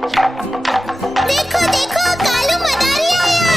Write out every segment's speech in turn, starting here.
देखो देखो कालू मदारी आया।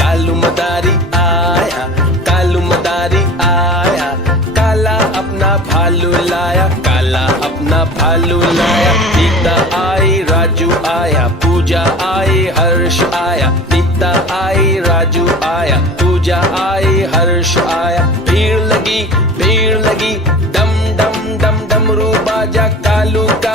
कालू मदारी आया, कालू मदारी आया, काला अपना भालू लाया, काला अपना भालू लाया। सीता आई, राजू आया, पूजा आई, हर्ष आया। सीता आई, राजू आया, पूजा आई, हर्ष आया। भीड़ लगी, डम डम डम डमरू बाजा, कालू का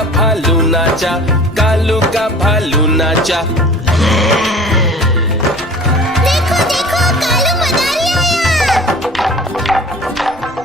भालू नाचा, कालू का भालू नाचा। देखो देखो कालू मदारी आया।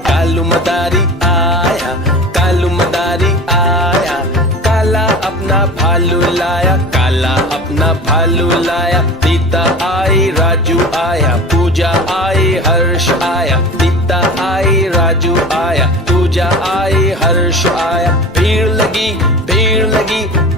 कालू मदारी आया, कालू मदारी आया, काला अपना भालू लाया, काला अपना भालू लाया। सीता आई, राजू आया, पूजा आई, हर्ष आया। सीता आई, राजू आया, पूजा आई, हर्ष आया। भीड़ लगी,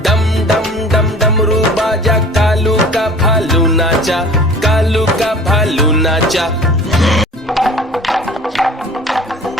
डम डम डम डमरू बाजा, कालू का भालू नाचा, कालू का भालू नाचा।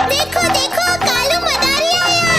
देखो देखो कालू मदारी आया।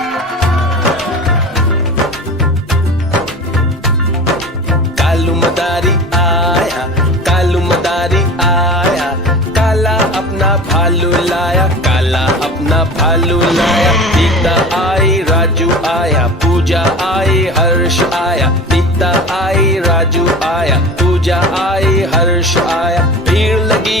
कालू मदारी आया, कालू मदारी आया, काला अपना भालू लाया, काला अपना भालू लाया। सीता आई, राजू आया, पूजा आई, हर्ष आया। सीता आई, राजू आया, पूजा आई, हर्ष आया। भीड़ लगी,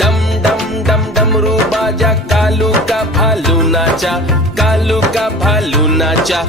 डम डम डम डमरू बाजा, कालू का भालू नाचा, कालू का भालू नाचा।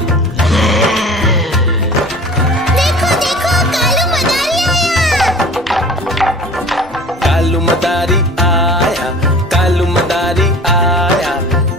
देखो देखो कालू मदारी आया। कालू मदारी आया, कालू मदारी आया,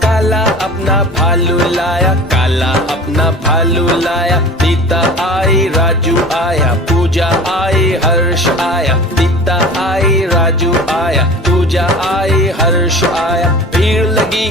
काला अपना भालू लाया, काला अपना भालू लाया। सीता आई, राजू आया, पूजा आई, हर्ष आया। सीता आई, राजू आया, पूजा आई, हर्ष आया। भीड़ लगी,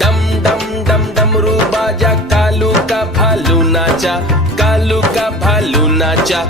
डम डम डम डमरू बाजा, कालू का भालू नाचा, कालू का भालू नाचा।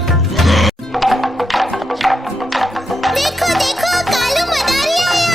देखो देखो कालू मदारी आया।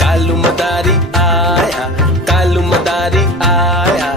कालू मदारी आया, कालू मदारी आया,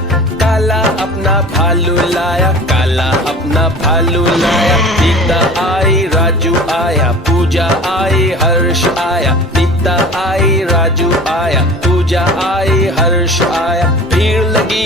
काला अपना भालू लाया, काला अपना भालू लाया। सीता आई, राजू आया, पूजा आई, हर्ष आया। सीता आई, राजू आया, पूजा आई, हर्ष आया। भीड़ लगी,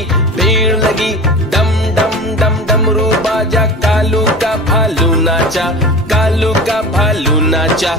डम डम डम डमरू बाजा, कालू का भालू नाचा, कालू का भालू नाचा।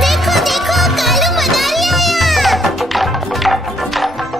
देखो देखो कालू मदारी आया।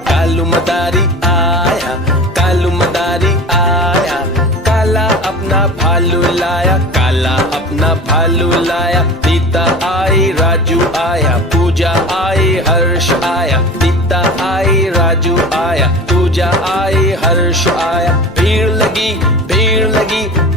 कालू मदारी आया, कालू मदारी आया, काला अपना भालू लाया, काला अपना भालू लाया। सीता आई, राजू आया, पूजा आई, हर्ष आया। सीता आई, राजू आया, पूजा आई, हर्ष आया। भीड़ लगी,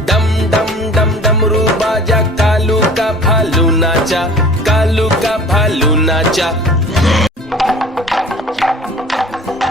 डम डम डम डमरू बाजा, कालू का भालू नाचा, कालू का भालू नाचा।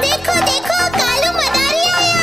देखो देखो कालू मदारी आया।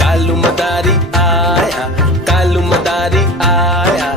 कालू मदारी आया, कालू मदारी आया,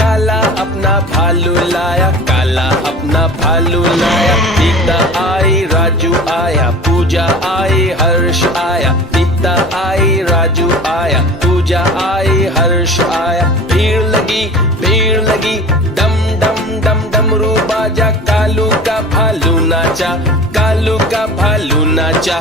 काला अपना भालू लाया, काला अपना भालू लाया। सीता आई, राजू आया, पूजा आई, हर्ष आया। सीता आई, राजू आया, पूजा आई, हर्ष आया। भीड़ लगी, डम डम डम डमरू बाजा, कालू का भालू नाचा, कालू का भालू नाचा।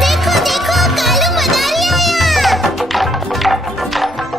देखो देखो कालू मदारी आया।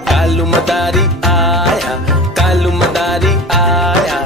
कालू मदारी आया, कालू मदारी आया,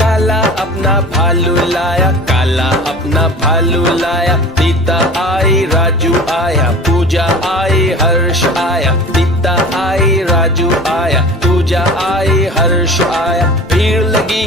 काला अपना भालू लाया, काला अपना भालू लाया। सीता आई, राजू आया, पूजा आई, हर्ष आया। सीता आई, राजू आया, पूजा आई, हर्ष आया। भीड़ लगी,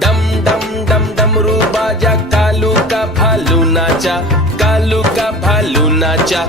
डम डम डम डमरू बाजा, कालू का भालू नाचा, कालू का भालू नाचा।